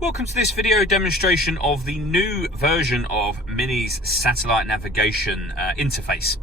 Welcome to this video demonstration of the new version of Mini's satellite navigation interface.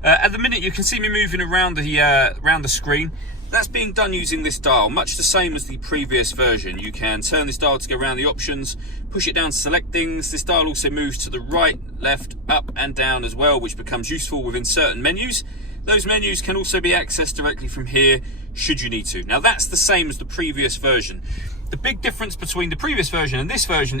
At the minute you can see me moving around the screen. That's being done using this dial, much the same as the previous version. You can turn this dial to go around the options, push it down to select things. This dial also moves to the right, left, up and down as well, which becomes useful within certain menus. Those menus can also be accessed directly from here should you need to. Now that's the same as the previous version. The big difference between the previous version and this version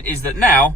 is that now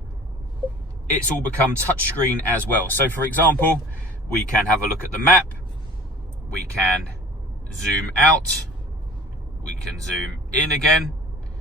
it's all become touchscreen as well. So for example, we can have a look at the map, we can zoom out, we can zoom in again.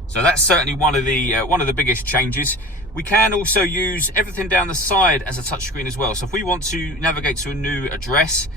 So that's certainly one of the biggest changes. We can also use everything down the side as a touchscreen as well. So if we want to navigate to a new address,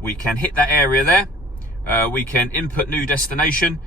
we can hit that area there. We can input new destination,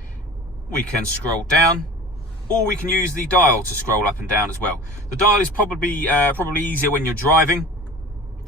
we can scroll down, or we can use the dial to scroll up and down as well. The dial is probably easier when you're driving.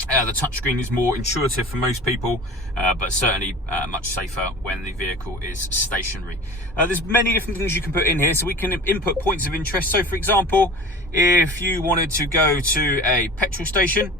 The touchscreen is more intuitive for most people, but certainly much safer when the vehicle is stationary. There's many different things you can put in here, so we can input points of interest. So for example, if you wanted to go to a petrol station,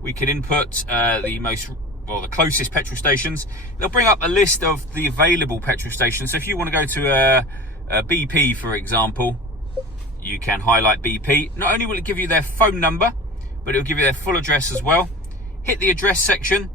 we can input the closest petrol stations. They'll bring up a list of the available petrol stations. So if you want to go to a BP, for example, you can highlight BP. Not only will it give you their phone number, but it'll give you their full address as well. Hit the address section,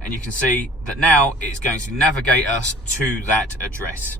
and you can see that now it's going to navigate us to that address.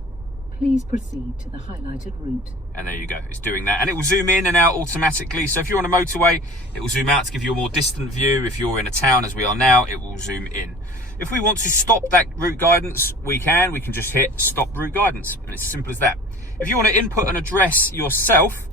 Please proceed to the highlighted route. And there you go, it's doing that. And it will zoom in and out automatically. So if you're on a motorway, it will zoom out to give you a more distant view. If you're in a town, as we are now, it will zoom in. If we want to stop that route guidance, we can just hit stop route guidance, and it's as simple as that. If you want to input an address yourself,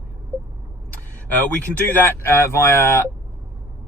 we can do that via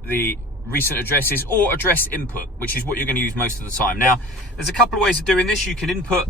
the recent addresses or address input, which is what you're going to use most of the time. Now, there's a couple of ways of doing this. You can input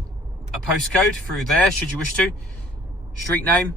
a postcode through there, should you wish to. Street name,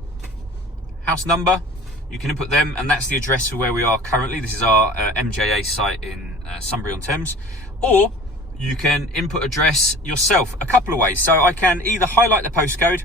house number, you can input them, and that's the address for where we are currently. This is our MJA site in Sunbury-on-Thames. Or you can input address yourself a couple of ways. So I can either highlight the postcode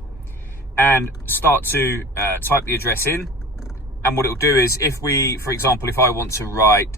and start to type the address in, and what it will do is, for example, if I want to write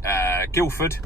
Guildford,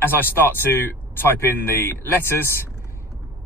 as I start to type in the letters,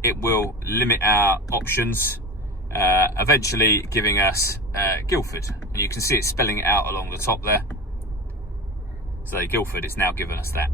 it will limit our options, eventually giving us Guildford. And you can see it spelling it out along the top there. So Guildford, it's now given us that.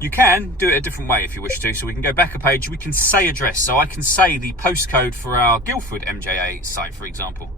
You can do it a different way if you wish to. So we can go back a page, we can say address. So I can say the postcode for our Guildford MJA site, for example.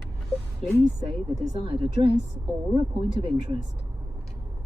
Please say the desired address or a point of interest.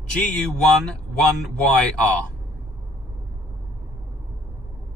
GU1 1YR.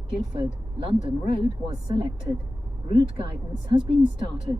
Guildford, London Road was selected. Route guidance has been started.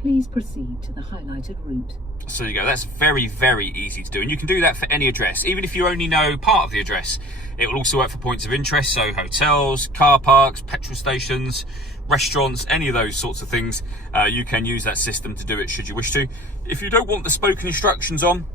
Please proceed to the highlighted route. So there you go, that's very, very easy to do. And you can do that for any address, even if you only know part of the address. It will also work for points of interest, so hotels, car parks, petrol stations, restaurants, any of those sorts of things. You can use that system to do it should you wish to. If you don't want the spoken instructions on,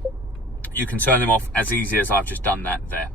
you can turn them off as easy as I've just done that there.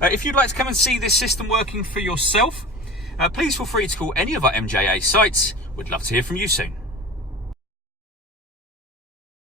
If you'd like to come and see this system working for yourself, please feel free to call any of our MJA sites. We'd love to hear from you soon.